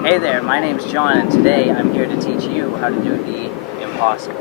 Hey there, my name's John, and today I'm here to teach you how to do the impossible.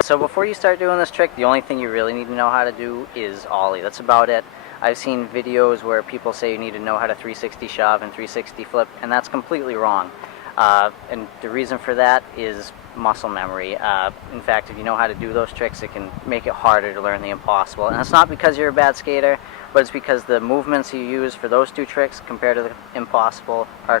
So before you start doing this trick, the only thing you really need to know how to do is ollie. That's about it. I've seen videos where people say you need to know how to 360 shove and 360 flip, and that's completely wrong. And the reason for that is muscle memory. In fact, if you know how to do those tricks, it can make it harder to learn the impossible. And it's not because you're a bad skater, but it's because the movements you use for those two tricks compared to the impossible are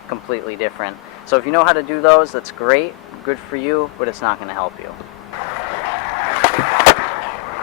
completely different. So if you know how to do those, that's great, good for you, but it's not going to help you.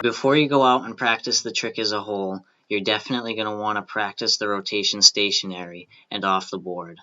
Before you go out and practice the trick as a whole, you're definitely going to want to practice the rotation stationary and off the board.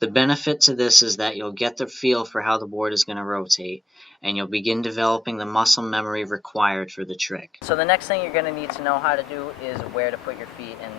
The benefit to this is that you'll get the feel for how the board is going to rotate, and you'll begin developing the muscle memory required for the trick. So the next thing you're going to need to know how to do is where to put your feet, and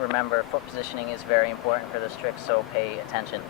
remember, foot positioning is very important for this trick, so pay attention.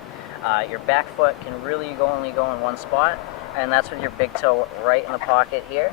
Your back foot can really only go in one spot, and that's with your big toe right in the pocket here.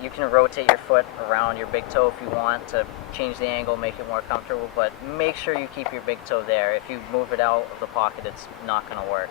You can rotate your foot around your big toe if you want to change the angle, make it more comfortable, but make sure you keep your big toe there. If you move it out of the pocket, it's not going to work.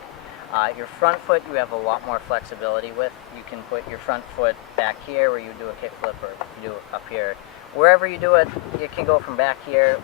Your front foot you have a lot more flexibility with. You can put your front foot back here where you do a kick flip, or you do it up here. Wherever you do it, it can go from back here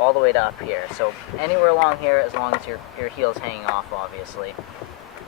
all the way to up here. So anywhere along here, as long as your heel's hanging off, obviously.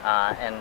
And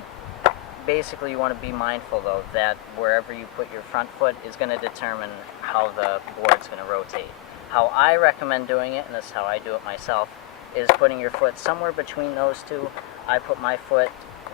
basically you want to be mindful though that wherever you put your front foot is going to determine how the board's going to rotate. How I recommend doing it, and this is how I do it myself, is putting your foot somewhere between those two. I put my foot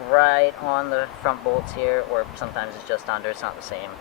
right on the front bolts here, or sometimes it's just under, it's not the same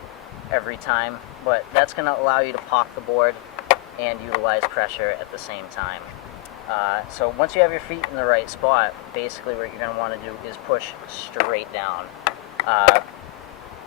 every time, but that's going to allow you to pop the board and utilize pressure at the same time. So once you have your feet in the right spot, basically what you're going to want to do is push straight down.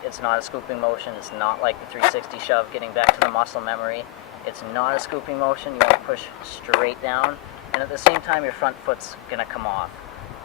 It's not a scooping motion. It's not like the 360 shove, getting back to the muscle memory. It's not a scooping motion. You want to push straight down, and at the same time your front foot's going to come off.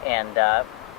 And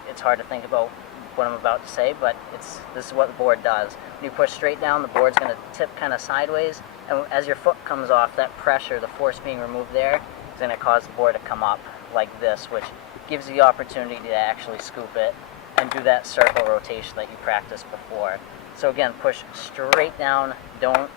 it's hard to think about what I'm about to say, but this is what the board does. When you push straight down, the board's going to tip kind of sideways, and as your foot comes off, that pressure, the force being removed there, is going to cause the board to come up like this, which gives you the opportunity to actually scoop it and do that circle rotation that you practiced before. So again, push straight down, don't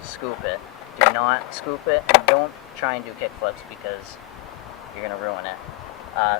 scoop it. Do not scoop it, and don't try and do kick flips because you're going to ruin it.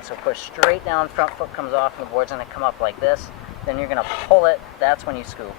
So push straight down, front foot comes off, and the board's going to come up like this. Then you're going to pull it, that's when you scoop.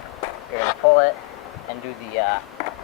You're going to pull it and do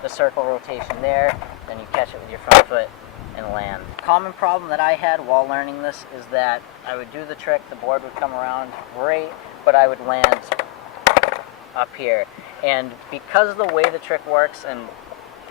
the circle rotation there, then you catch it with your front foot and land. Common problem that I had while learning this is that I would do the trick, the board would come around great, but I would land up here. And because of the way the trick works, and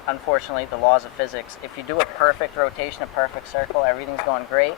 unfortunately the laws of physics, if you do a perfect rotation, a perfect circle, everything's going great,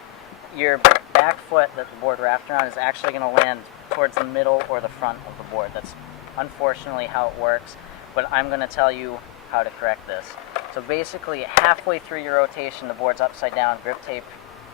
your back foot that the board wrapped around is actually going to land towards the middle or the front of the board. That's unfortunately how it works, but I'm going to tell you how to correct this. So basically, halfway through your rotation, the board's upside down, grip tape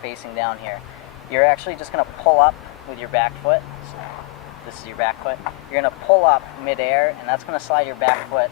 facing down here. You're actually just going to pull up with your back foot. So this is your back foot. You're going to pull up midair, and that's going to slide your back foot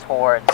towards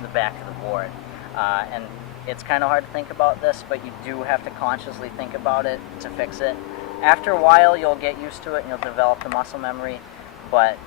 the back of the board. And it's kind of hard to think about this, but you do have to consciously think about it to fix it. After a while, you'll get used to it, and you'll develop the muscle memory, but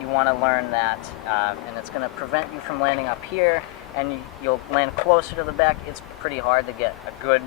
you want to learn that, and it's going to prevent you from landing up here, and you'll land closer to the back. It's pretty hard to get a good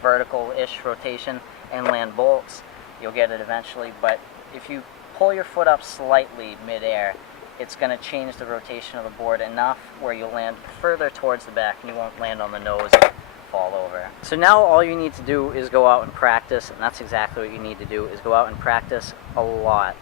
vertical-ish rotation and land bolts. You'll get it eventually, but if you pull your foot up slightly midair, it's going to change the rotation of the board enough where you'll land further towards the back and you won't land on the nose and fall over. So now all you need to do is go out and practice, and that's exactly what you need to do, is go out and practice a lot.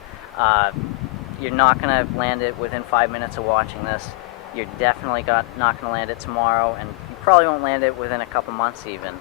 You're not going to land it within 5 minutes of watching this. You're definitely not going to land it tomorrow, and you probably won't land it within a couple months even.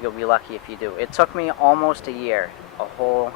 You'll be lucky if you do. It took me almost a year, a whole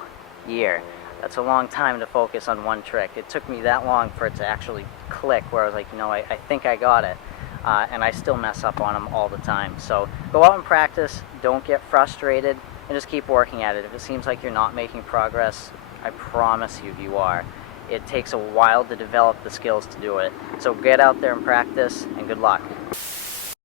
year. That's a long time to focus on one trick. It took me that long for it to actually click, where I was like, you know, I think I got it. And I still mess up on them all the time. So go out and practice, don't get frustrated, and just keep working at it. If it seems like you're not making progress, I promise you are. It takes a while to develop the skills to do it. So get out there and practice, and good luck.